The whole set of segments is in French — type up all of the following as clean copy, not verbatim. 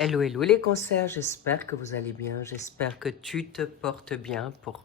Hello, hello les cancers, j'espère que vous allez bien, j'espère que tu te portes bien pour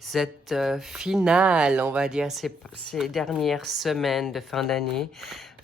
cette finale, on va dire, ces dernières semaines de fin d'année.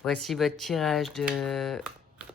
Voici votre tirage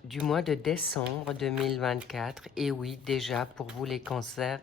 du mois de décembre 2024. Et oui, déjà pour vous les cancers,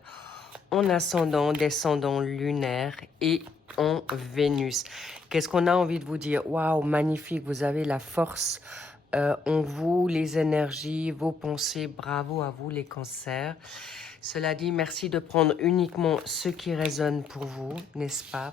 en ascendant, descendant lunaire et en Vénus. Qu'est-ce qu'on a envie de vous dire? Waouh, magnifique, vous avez la force en vous, les énergies, vos pensées. Bravo à vous les cancers. Cela dit, merci de prendre uniquement ce qui résonne pour vous, n'est-ce pas?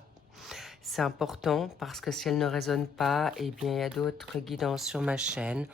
C'est important parce que si elle ne résonne pas, eh bien, il y a d'autres guidances sur ma chaîne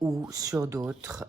ou sur d'autres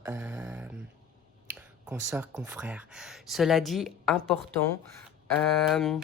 consoeurs, confrères. Cela dit, important. euh,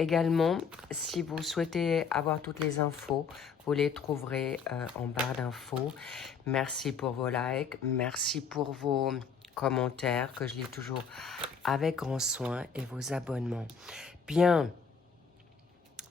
Également, si vous souhaitez avoir toutes les infos, vous les trouverez en barre d'infos. Merci pour vos likes, merci pour vos commentaires que je lis toujours avec grand soin et vos abonnements. Bien,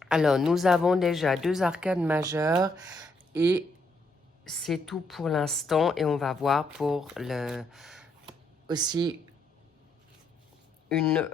alors nous avons déjà 2 arcades majeures et c'est tout pour l'instant et on va voir pour aussi une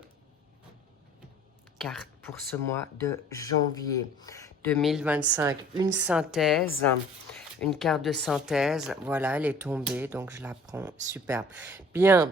carte pour ce mois de janvier 2025. Une synthèse, une carte de synthèse. Voilà, elle est tombée, donc je la prends. Superbe. Bien,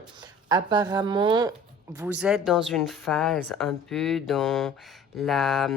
apparemment, vous êtes dans une phase un peu dans la...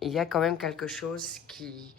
Il y a quand même quelque chose qui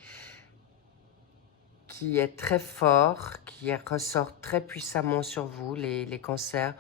est très fort, qui ressort très puissamment sur vous, les cancers.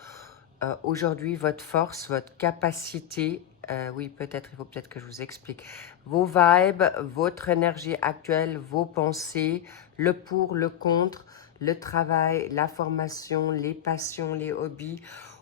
Aujourd'hui, votre force, votre capacité, oui, peut-être, il faut peut-être que je vous explique, vos vibes, votre énergie actuelle, vos pensées, le pour, le contre, le travail, la formation, les passions, les hobbies,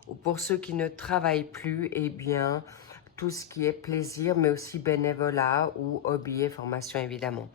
ou pour ceux qui ne travaillent plus, eh bien, tout ce qui est plaisir, mais aussi bénévolat ou hobby et formation, évidemment.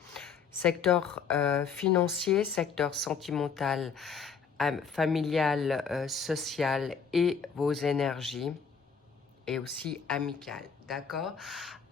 Secteur financier, secteur sentimental, familial, social et vos énergies et aussi amicales, d'accord?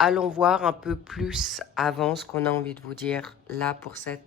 Allons voir un peu plus avant ce qu'on a envie de vous dire là pour cette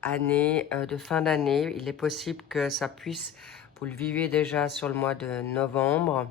année de fin d'année. Il est possible que ça puisse, vous le vivez déjà sur le mois de novembre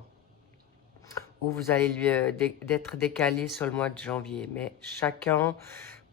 ou vous allez d'être décalé sur le mois de janvier, mais chacun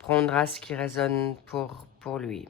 prendra ce qui résonne pour lui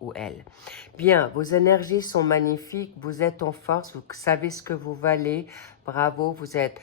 ou elle. Bien, vos énergies sont magnifiques, vous êtes en force, vous savez ce que vous valez, bravo, vous êtes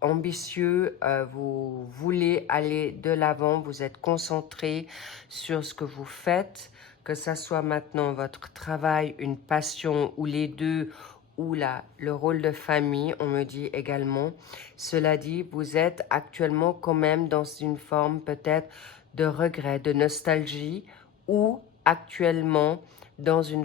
ambitieux, vous voulez aller de l'avant, vous êtes concentré sur ce que vous faites, que ça soit maintenant votre travail, une passion ou les deux, ou le rôle de famille, on me dit également. Cela dit, vous êtes actuellement quand même dans une forme peut-être de regret, de nostalgie, ou actuellement dans une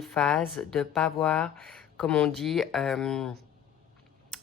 phase de pas voir, comme on dit,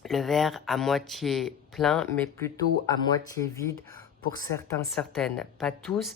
le verre à moitié plein, mais plutôt à moitié vide pour certains, certaines, pas tous.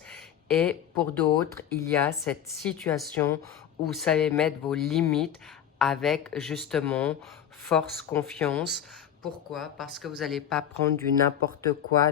Et pour d'autres, il y a cette situation où vous savez mettre vos limites avec justement force, confiance. Pourquoi? Parce que vous n'allez pas prendre du n'importe quoi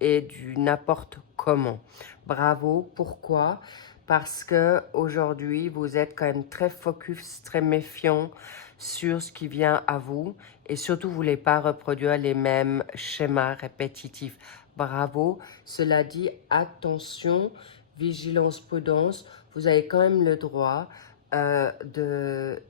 et du n'importe comment. Bravo. Pourquoi? Parce que aujourd'hui, vous êtes quand même très focus, très méfiant sur ce qui vient à vous et surtout, vous ne voulez pas reproduire les mêmes schémas répétitifs. Bravo. Cela dit, attention, vigilance, prudence. Vous avez quand même le droit de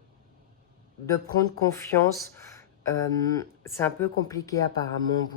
prendre confiance. C'est un peu compliqué apparemment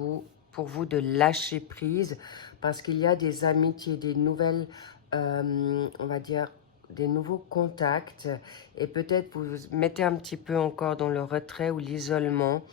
pour vous de lâcher prise parce qu'il y a des amitiés, des nouvelles, on va dire, des nouveaux contacts et peut-être vous vous mettez un petit peu encore dans le retrait ou l'isolement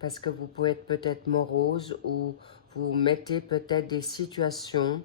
parce que vous pouvez être peut-être morose ou vous mettez peut-être des situations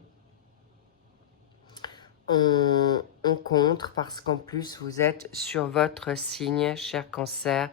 en contre parce qu'en plus vous êtes sur votre signe, cher cancer,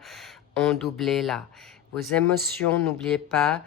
en doublé là. Vos émotions, n'oubliez pas,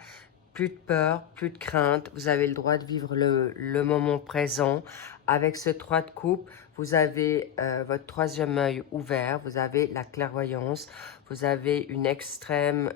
plus de peur, plus de crainte. Vous avez le droit de vivre le moment présent. Avec ce 3 de coupe, vous avez votre troisième œil ouvert. Vous avez la clairvoyance. Vous avez une extrême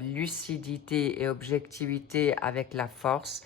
lucidité et objectivité avec la force.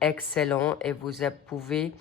Excellent. Et vous pouvez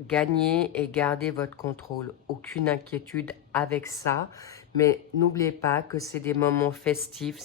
gagner et garder votre contrôle. Aucune inquiétude avec ça. Mais n'oubliez pas que c'est des moments festifs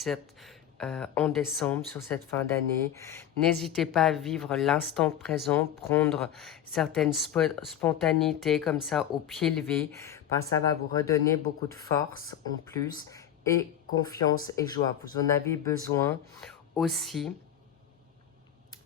en décembre, sur cette fin d'année. N'hésitez pas à vivre l'instant présent, prendre certaines spontanéités comme ça au pied levé, parce que ça va vous redonner beaucoup de force en plus et confiance et joie. Vous en avez besoin aussi.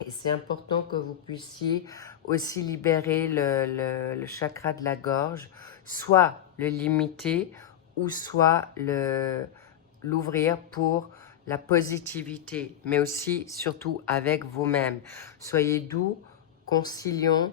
Et c'est important que vous puissiez aussi libérer le chakra de la gorge, soit le limiter ou soit l'ouvrir pour la positivité, mais aussi, surtout, avec vous-même. Soyez doux, conciliant,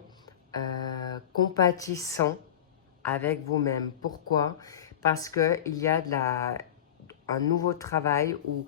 compatissant avec vous-même. Pourquoi? Parce qu'il y a un nouveau travail ou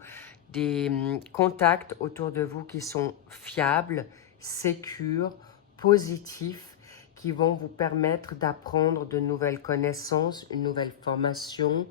des contacts autour de vous qui sont fiables, sécures, positifs, qui vont vous permettre d'apprendre de nouvelles connaissances, une nouvelle formation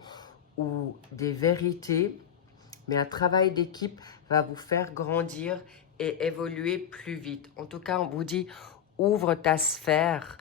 ou des vérités. Mais un travail d'équipe va vous faire grandir et évoluer plus vite. En tout cas, on vous dit, ouvre ta sphère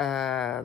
euh,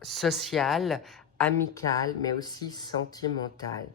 sociale, amicale, mais aussi sentimentale.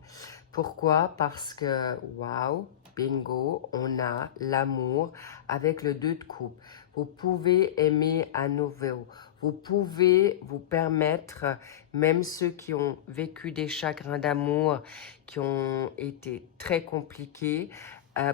Pourquoi? Parce que, waouh, bingo, on a l'amour avec le 2 de coupe. Vous pouvez aimer à nouveau. Vous pouvez vous permettre, même ceux qui ont vécu des chagrins d'amour qui ont été très compliqués,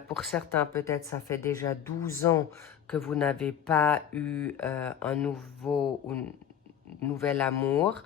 pour certains peut-être ça fait déjà 12 ans que vous n'avez pas eu un nouvel amour.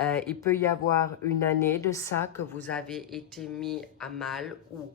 Il peut y avoir une année de ça que vous avez été mis à mal ou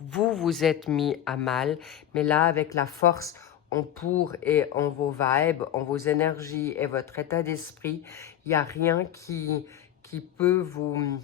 vous vous êtes mis à mal, mais là avec la force en pour et en vos vibes, en vos énergies et votre état d'esprit, il n'y a rien qui peut vous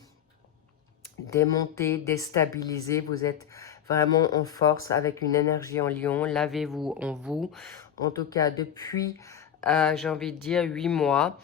démonter, déstabiliser. Vous êtes vraiment en force avec une énergie en lion. Lavez-vous en vous. En tout cas, depuis, j'ai envie de dire, 8 mois,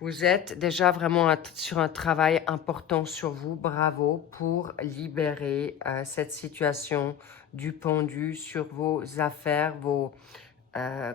vous êtes déjà vraiment sur un travail important sur vous. Bravo pour libérer cette situation du pendu sur vos affaires,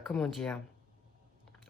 comment dire,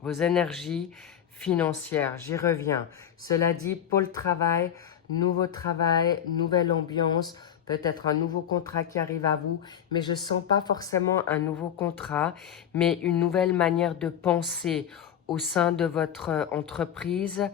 vos énergies financières. J'y reviens. Cela dit, pour le travail, nouvelle ambiance, peut-être un nouveau contrat qui arrive à vous, mais je ne sens pas forcément un nouveau contrat, mais une nouvelle manière de penser au sein de votre entreprise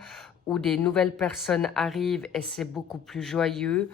où des nouvelles personnes arrivent et c'est beaucoup plus joyeux,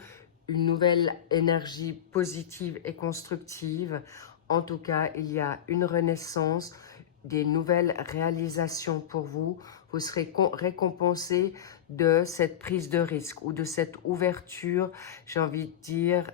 une nouvelle énergie positive et constructive. En tout cas, il y a une renaissance, des nouvelles réalisations pour vous. Vous serez récompensé de cette prise de risque ou de cette ouverture, j'ai envie de dire,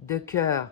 de cœur,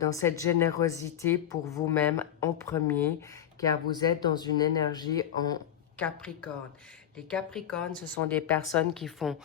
dans cette générosité pour vous-même en premier, car vous êtes dans une énergie en Capricorne. Les Capricornes, ce sont des personnes qui font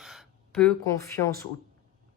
peu confiance ou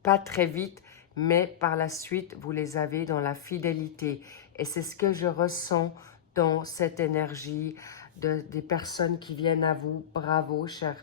pas très vite, mais par la suite, vous les avez dans la fidélité. Et c'est ce que je ressens dans cette énergie des personnes qui viennent à vous. Bravo, cher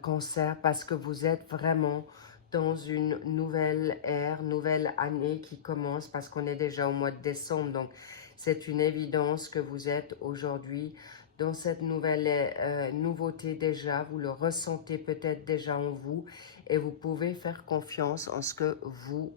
Cancer, parce que vous êtes vraiment dans une nouvelle ère, nouvelle année qui commence, parce qu'on est déjà au mois de décembre. Donc, c'est une évidence que vous êtes aujourd'hui dans cette nouvelle nouveauté déjà. Vous le ressentez peut-être déjà en vous et vous pouvez faire confiance en ce que vous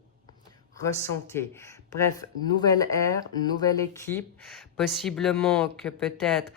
ressentez. Bref, nouvelle ère, nouvelle équipe, possiblement que peut-être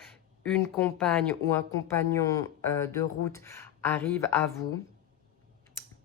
une compagne ou un compagnon de route arrive à vous,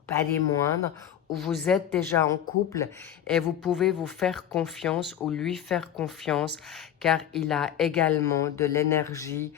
pas des moindres, où vous êtes déjà en couple et vous pouvez vous faire confiance ou lui faire confiance car il a également de l'énergie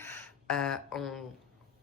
en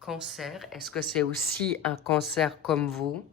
cancer. Est-ce que c'est aussi un cancer comme vous?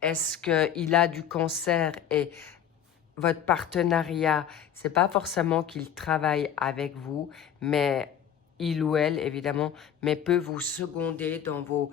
Est-ce qu'il a du cancer et votre partenariat, c'est pas forcément qu'il travaille avec vous, mais il ou elle, évidemment, mais peut vous seconder dans vos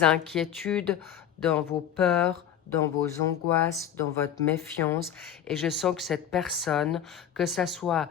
inquiétudes, dans vos peurs, dans vos angoisses, dans votre méfiance. Et je sens que cette personne, que ça soit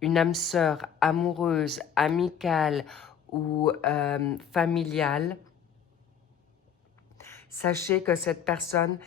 une âme sœur amoureuse, amicale ou familiale, sachez que cette personne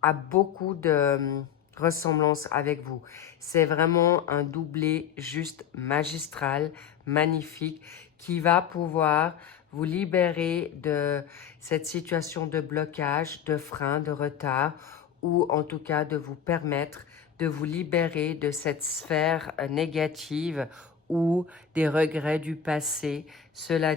a beaucoup de ressemblance avec vous. C'est vraiment un doublé juste magistral, magnifique, qui va pouvoir vous libérer de cette situation de blocage, de frein, de retard, ou en tout cas de vous permettre de vous libérer de cette sphère négative ou des regrets du passé. Cela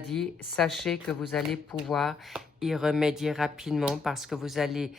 dit, sachez que vous allez pouvoir y remédier rapidement parce que vous allez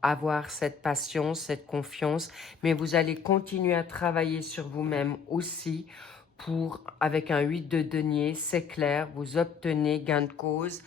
avoir cette patience, cette confiance, mais vous allez continuer à travailler sur vous-même aussi pour, avec un 8 de denier, c'est clair, vous obtenez gain de cause,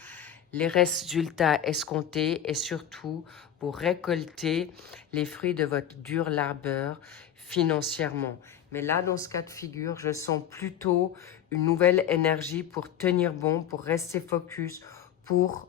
les résultats escomptés et surtout, vous récoltez les fruits de votre dur labeur financièrement. Mais là, dans ce cas de figure, je sens plutôt une nouvelle énergie pour tenir bon, pour rester focus, pour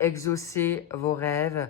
exaucer vos rêves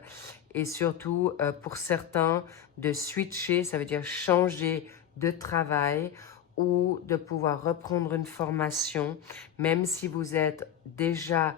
et surtout pour certains de switcher, ça veut dire changer de travail ou de pouvoir reprendre une formation, même si vous êtes déjà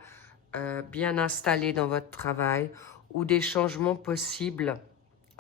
bien installé dans votre travail ou des changements possibles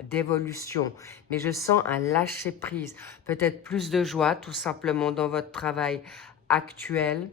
d'évolution. Mais je sens un lâcher-prise, peut-être plus de joie tout simplement dans votre travail actuel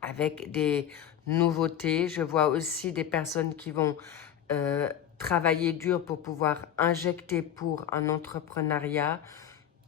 avec des nouveautés. Je vois aussi des personnes qui vont travailler dur pour pouvoir injecter pour un entrepreneuriat,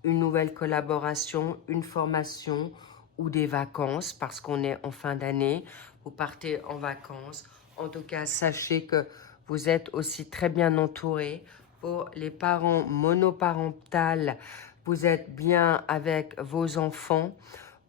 une nouvelle collaboration, une formation ou des vacances parce qu'on est en fin d'année. Vous partez en vacances. En tout cas, sachez que vous êtes aussi très bien entouré. Pour les parents monoparentales, vous êtes bien avec vos enfants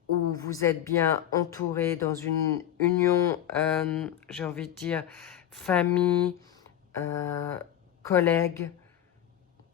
ou vous êtes bien entouré dans une union, j'ai envie de dire, famille, collègues.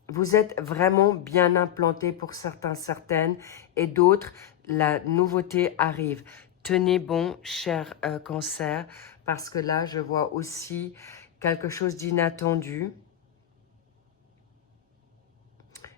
Vous êtes vraiment bien implanté pour certains, certaines, et d'autres, la nouveauté arrive. Tenez bon, cher cancer, parce que là, je vois aussi quelque chose d'inattendu.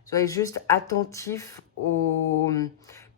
Soyez juste attentif aux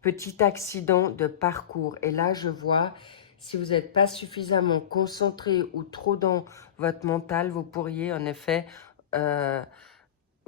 petits accidents de parcours. Et là, je vois, si vous n'êtes pas suffisamment concentré ou trop dans votre mental, vous pourriez en effet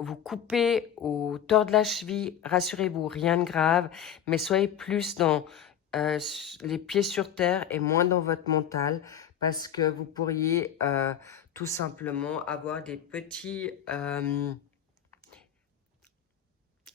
vous couper ou tordre la cheville. Rassurez-vous, rien de grave, mais soyez plus dans les pieds sur terre et moins dans votre mental parce que vous pourriez tout simplement avoir des petits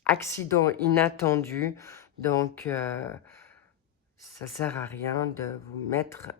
accidents inattendus. Donc, ça sert à rien de vous mettre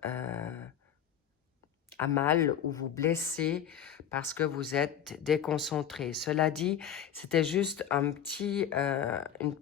à mal ou vous blesser parce que vous êtes déconcentré. Cela dit, c'était juste une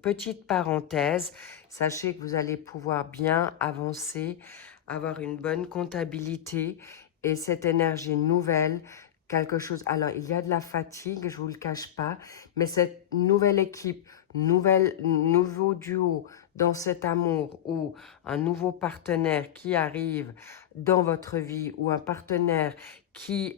petite parenthèse. Sachez que vous allez pouvoir bien avancer, avoir une bonne comptabilité et cette énergie nouvelle, quelque chose. Alors, il y a de la fatigue, je ne vous le cache pas, mais cette nouvelle équipe, nouveau duo dans cet amour ou un nouveau partenaire qui arrive dans votre vie ou un partenaire qui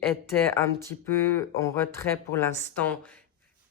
était un petit peu en retrait pour l'instant,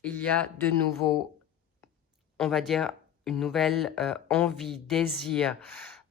il y a de nouveau, on va dire, une nouvelle envie, désir.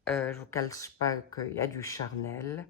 Je ne vous cache pas qu'il y a du charnel,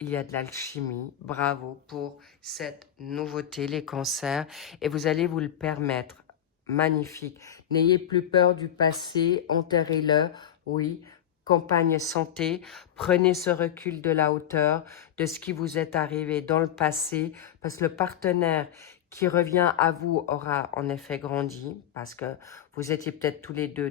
il y a de l'alchimie. Bravo pour cette nouveauté, les cancers. Et vous allez vous le permettre. Magnifique. N'ayez plus peur du passé, enterrez-le. Oui, campagne santé. Prenez ce recul de la hauteur, de ce qui vous est arrivé dans le passé, parce que le partenaire qui revient à vous aura en effet grandi, parce que vous étiez peut-être tous les deux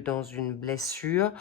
dans une blessure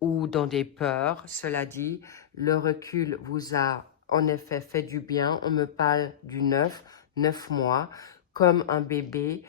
ou dans des peurs. Cela dit, le recul vous a en effet fait du bien. On me parle du 9 mois, comme un bébé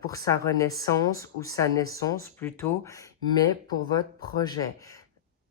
pour sa renaissance ou sa naissance plutôt, mais pour votre projet.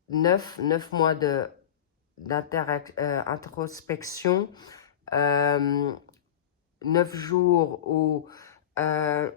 9 mois d'introspection, 9 jours où on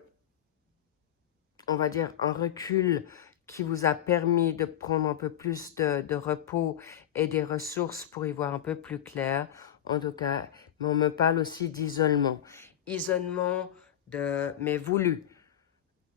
va dire, un recul qui vous a permis de prendre un peu plus de repos et des ressources pour y voir un peu plus clair, en tout cas. Mais on me parle aussi d'isolement. Isolement mais voulu,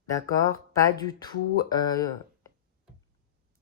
d'accord? Pas du tout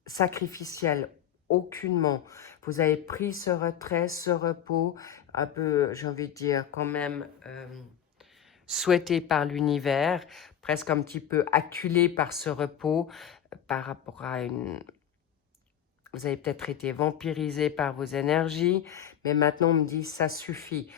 sacrificiel, aucunement. Vous avez pris ce retrait, ce repos, un peu, j'ai envie de dire, quand même souhaité par l'univers, presque un petit peu acculé par ce repos par rapport à Vous avez peut-être été vampirisé par vos énergies, mais maintenant on me dit ça suffit.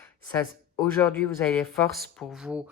Aujourd'hui, vous avez les forces pour vous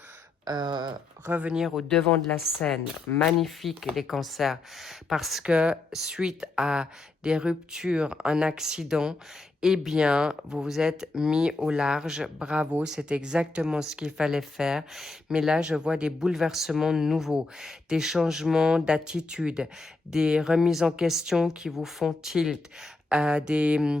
revenir au devant de la scène. Magnifique les cancers, parce que suite à des ruptures, un accident, eh bien, vous vous êtes mis au large. Bravo, c'est exactement ce qu'il fallait faire. Mais là, je vois des bouleversements nouveaux, des changements d'attitude, des remises en question qui vous font tilt, des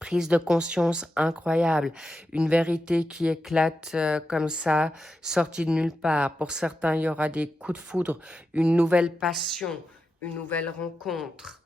prise de conscience incroyable, une vérité qui éclate comme ça, sortie de nulle part. Pour certains, il y aura des coups de foudre, une nouvelle passion, une nouvelle rencontre.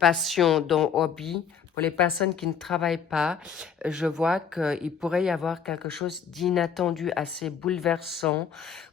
Passion dans hobby. Pour les personnes qui ne travaillent pas, je vois qu'il pourrait y avoir quelque chose d'inattendu, assez bouleversant,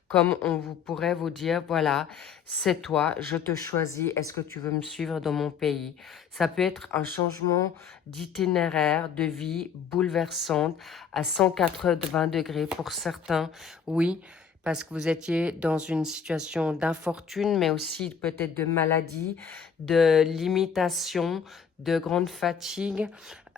comme on vous pourrait vous dire, voilà, c'est toi, je te choisis, est-ce que tu veux me suivre dans mon pays? Ça peut être un changement d'itinéraire, de vie bouleversante à 180 degrés pour certains, oui, parce que vous étiez dans une situation d'infortune, mais aussi peut-être de maladie, de limitation, de grande fatigue.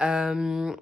Euh,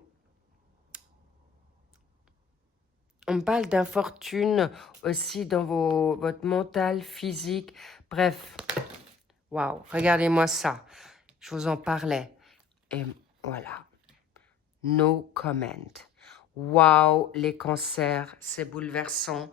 on parle d'infortune aussi dans votre mental, physique. Bref, waouh, regardez-moi ça. Je vous en parlais. Et voilà. No comment. Waouh, les cancers, c'est bouleversant.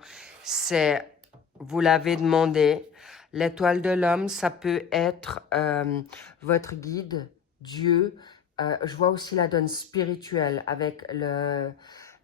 Vous l'avez demandé. L'étoile de l'homme, ça peut être votre guide, Dieu. Je vois aussi la donne spirituelle avec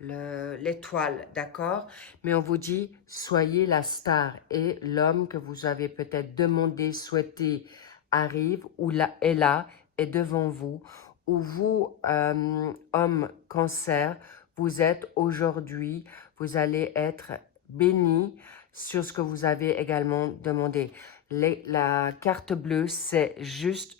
l'étoile, d'accord? Mais on vous dit, soyez la star. Et l'homme que vous avez peut-être demandé, souhaité, arrive ou est là, est devant vous. Ou vous, homme cancer, vous êtes aujourd'hui, vous allez être béni sur ce que vous avez également demandé. La carte bleue, c'est juste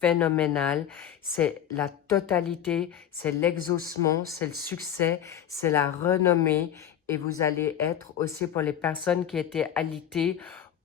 phénoménal. C'est la totalité, c'est l'exaucement, c'est le succès, c'est la renommée. Et vous allez être aussi pour les personnes qui étaient alitées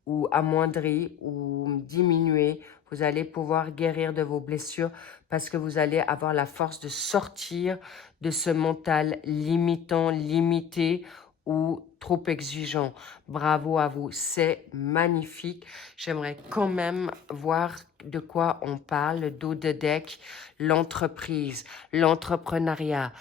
ou amoindries ou diminuées, vous allez pouvoir guérir de vos blessures parce que vous allez avoir la force de sortir de ce mental limitant, limité ou trop exigeant. Bravo à vous, c'est magnifique. J'aimerais quand même voir de quoi on parle, le dos de deck, l'entreprise, l'entrepreneuriat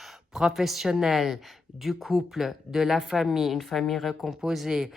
professionnel, du couple, de la famille, une famille recomposée,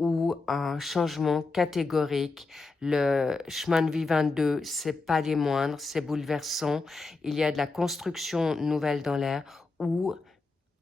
ou un changement catégorique. Le chemin de vie 22, c'est pas des moindres, c'est bouleversant. Il y a de la construction nouvelle dans l'air ou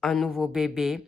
un nouveau bébé,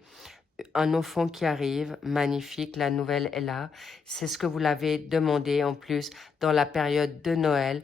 un enfant qui arrive, magnifique, la nouvelle est là. C'est ce que vous l'avez demandé en plus dans la période de Noël.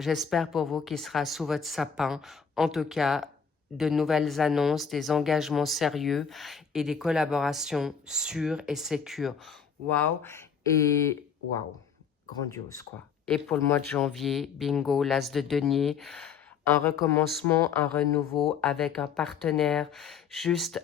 J'espère pour vous qu'il sera sous votre sapin. En tout cas, de nouvelles annonces, des engagements sérieux et des collaborations sûres et sécures. Waouh! Et waouh! Grandiose, quoi. Et pour le mois de janvier, bingo, l'as de denier, un recommencement, un renouveau avec un partenaire juste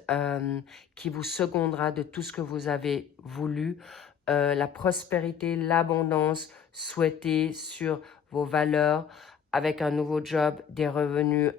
qui vous secondera de tout ce que vous avez voulu. La prospérité, l'abondance souhaitée sur vos valeurs avec un nouveau job, des revenus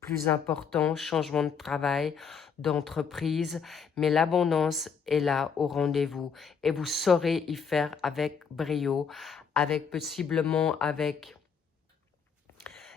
plus importants, changement de travail, d'entreprise, mais l'abondance est là au rendez-vous et vous saurez y faire avec brio, avec possiblement avec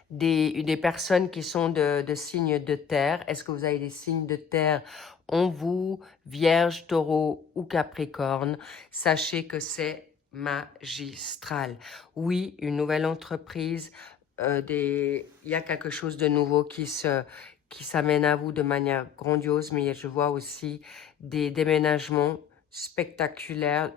des personnes qui sont de signes de terre. Est-ce que vous avez des signes de terre en vous, Vierge, Taureau ou Capricorne? Sachez que c'est magistral. Oui, une nouvelle entreprise, il y a quelque chose de nouveau qui s'amène à vous de manière grandiose, mais je vois aussi des déménagements spectaculaires,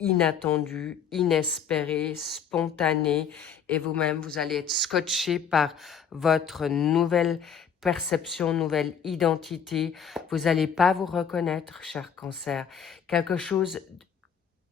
inattendus, inespérés, spontanés, et vous-même, vous allez être scotché par votre nouvelle perception, nouvelle identité. Vous n'allez pas vous reconnaître, cher cancer. Quelque chose,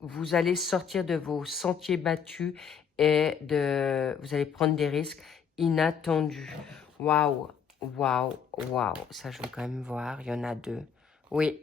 vous allez sortir de vos sentiers battus et vous allez prendre des risques inattendus. Waouh, waouh, waouh. Ça, je veux quand même voir. Il y en a deux. Oui.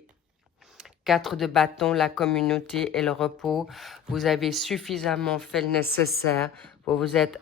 4 de bâton, la communauté et le repos. Vous avez suffisamment fait le nécessaire. Vous vous êtes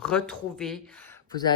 retrouver, vous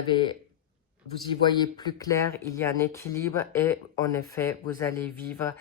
y voyez plus clair, il y a un équilibre et en effet, vous allez vivre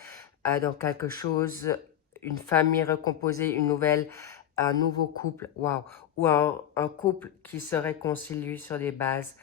dans quelque chose, une famille recomposée, un nouveau couple, waouh, ou un couple qui se réconcilie sur des bases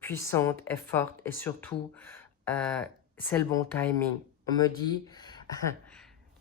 puissantes et fortes et surtout, c'est le bon timing. On me dit,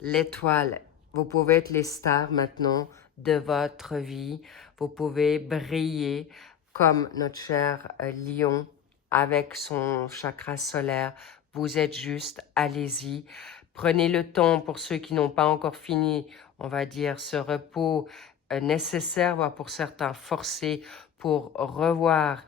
l'étoile, vous pouvez être les stars maintenant de votre vie, vous pouvez briller comme notre cher lion avec son chakra solaire. Vous êtes juste, allez-y. Prenez le temps pour ceux qui n'ont pas encore fini, on va dire, ce repos nécessaire, voire pour certains forcés, pour revoir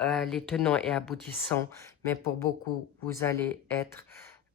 les tenants et aboutissants. Mais pour beaucoup, vous allez être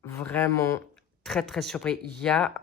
vraiment très, très surpris. Il y a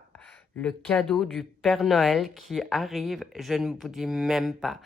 le cadeau du Père Noël qui arrive, je ne vous dis même pas.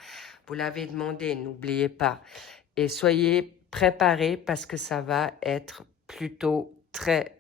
Vous l'avez demandé, n'oubliez pas. Et soyez préparés parce que ça va être plutôt très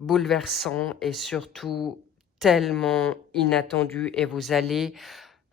bouleversant et surtout tellement inattendu et vous allez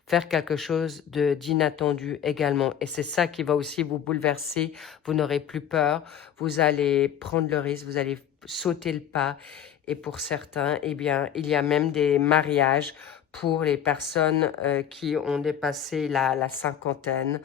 faire quelque chose d'inattendu également. Et c'est ça qui va aussi vous bouleverser. Vous n'aurez plus peur. Vous allez prendre le risque. Vous allez sauter le pas. Et pour certains, eh bien, il y a même des mariages pour les personnes qui ont dépassé la cinquantaine,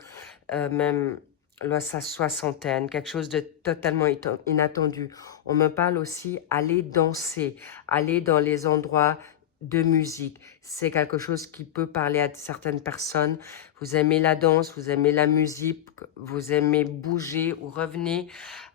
même la soixantaine, quelque chose de totalement inattendu. On me parle aussi aller danser, aller dans les endroits de musique. C'est quelque chose qui peut parler à certaines personnes. Vous aimez la danse, vous aimez la musique, vous aimez bouger ou revenez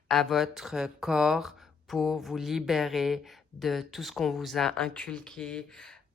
à votre corps pour vous libérer de tout ce qu'on vous a inculqué,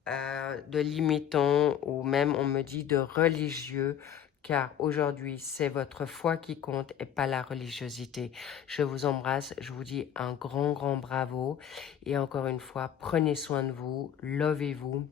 de limitant ou même on me dit de religieux, car aujourd'hui c'est votre foi qui compte et pas la religiosité. Je vous embrasse, je vous dis un grand grand bravo et encore une fois prenez soin de vous, lovez-vous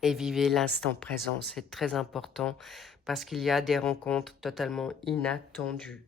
et vivez l'instant présent. C'est très important parce qu'il y a des rencontres totalement inattendues.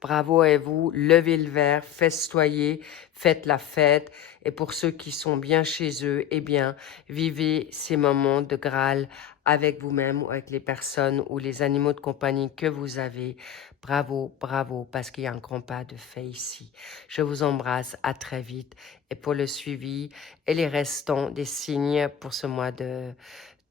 Bravo à vous, levez le verre, festoyez, faites la fête. Et pour ceux qui sont bien chez eux, eh bien, vivez ces moments de Graal avec vous-même ou avec les personnes ou les animaux de compagnie que vous avez. Bravo, bravo, parce qu'il y a un grand pas de fait ici. Je vous embrasse, à très vite. Et pour le suivi et les restants des signes pour ce mois de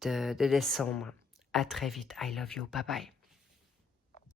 décembre. À très vite. I love you. Bye bye.